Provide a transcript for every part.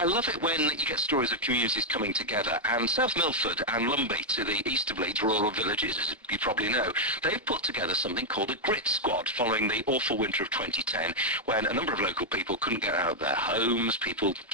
I love it when you get stories of communities coming together, and South Milford and Lumby to the east of Leeds, rural villages, as you probably know, they've put together something called a Grit Squad following the awful winter of 2010 when a number of local people couldn't get out of their homes,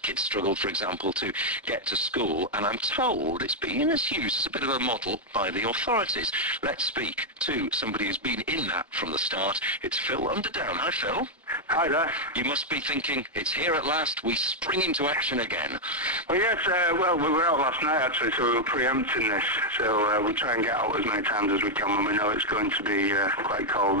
kids struggled, for example, to get to school, and I'm told it's being used as a bit of a model by the authorities. Let's speak to somebody who's been in that from the start. It's Phil Underdown. Hi, Phil. Hi there. You must be thinking, it's here at last, we spring into action again. Well, yes, well, we were out last night, actually, so we were preempting this. So we try and get out as many times as we can when we know it's going to be quite cold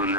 and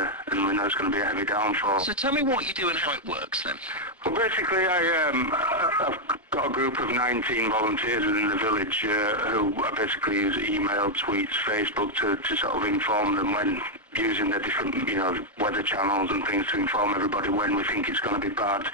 we know it's going to be a heavy downfall. So tell me what you do and how it works, then. Well, basically, I've got a group of 19 volunteers within the village who basically use email, tweets, Facebook to sort of inform them when, using the different, weather channels and things to inform everybody when we think it's going to be bad,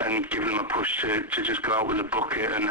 and give them a push to just go out with a bucket and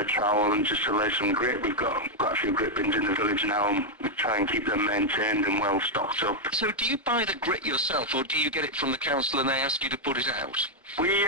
a trowel and just to lay some grit. We've got quite a few grit bins in the village now, and we try and keep them maintained and well stocked up. So do you buy the grit yourself, or do you get it from the council and they ask you to put it out? We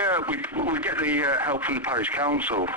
get the help from the parish council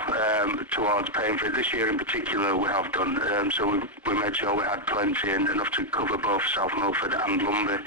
towards paying for it. This year in particular we have done, so we made sure we had plenty and enough to cover both South Milford and Lumby.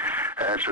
So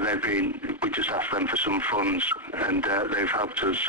we just asked them for some funds, and they've helped us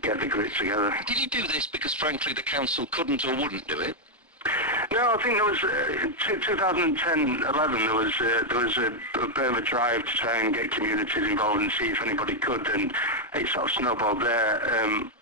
get the grit together. Did you do this because frankly the council couldn't or wouldn't do it? No, I think there was 2010-11. There was a bit of a drive to try and get communities involved and see if anybody could, and it sort of snowballed there.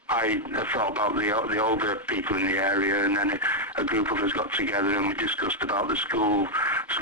I thought about the older people in the area, and then a group of us got together and we discussed about the school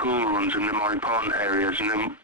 runs in the more important areas, and then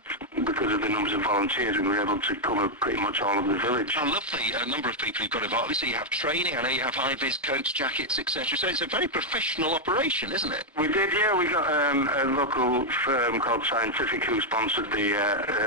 because of the numbers of volunteers we were able to cover pretty much all of the village. I love the number of people who've got involved. Obviously you have training, I know you have high-vis coats, jackets, etc. So it's a very professional operation, isn't it? We did, yeah. We got a local firm called Scientific who sponsored the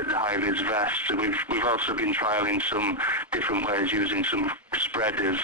high-vis vests. And we've also been trialling some different ways, using some spreaders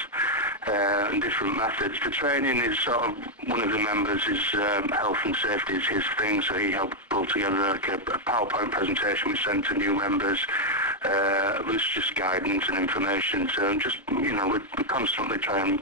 and different methods. The training is sort of, one of the members is health and safety is his thing, so he helped pull together like a PowerPoint presentation we sent to new members. It was just guidance and information, so just, we constantly try and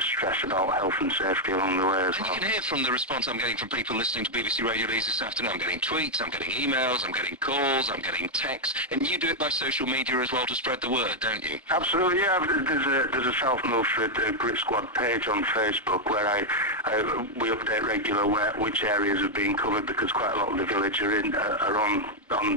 stress about health and safety along the way as well. And you can hear from the response I'm getting from people listening to BBC Radio Leeds this afternoon. I'm getting tweets, I'm getting emails, I'm getting calls, I'm getting texts, and you do it by social media as well to spread the word, don't you? Absolutely, yeah. There's a South Milford Grit Squad page on Facebook where we update regular which areas have been covered, because quite a lot of the village are on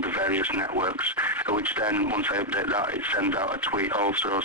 the various networks, which then once I update that it sends out a tweet also.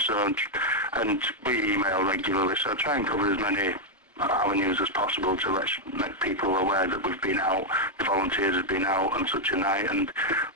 And we email regularly, so I try and cover as many avenues as possible to make people aware that we've been out, the volunteers have been out on such a night, and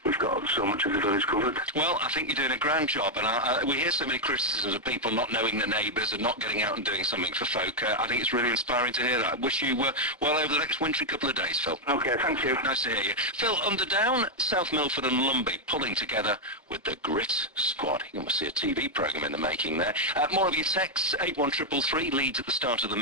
we've got so much of the village covered. Well, I think you're doing a grand job, and we hear so many criticisms of people not knowing their neighbours and not getting out and doing something for folk. I think it's really inspiring to hear that. I wish you well over the next wintry couple of days, Phil. Okay, thank you. Nice to hear you. Phil Underdown, South Milford and Lumby pulling together with the Grit Squad. You must see a TV programme in the making there. More of your texts, 81333, Leeds at the start of the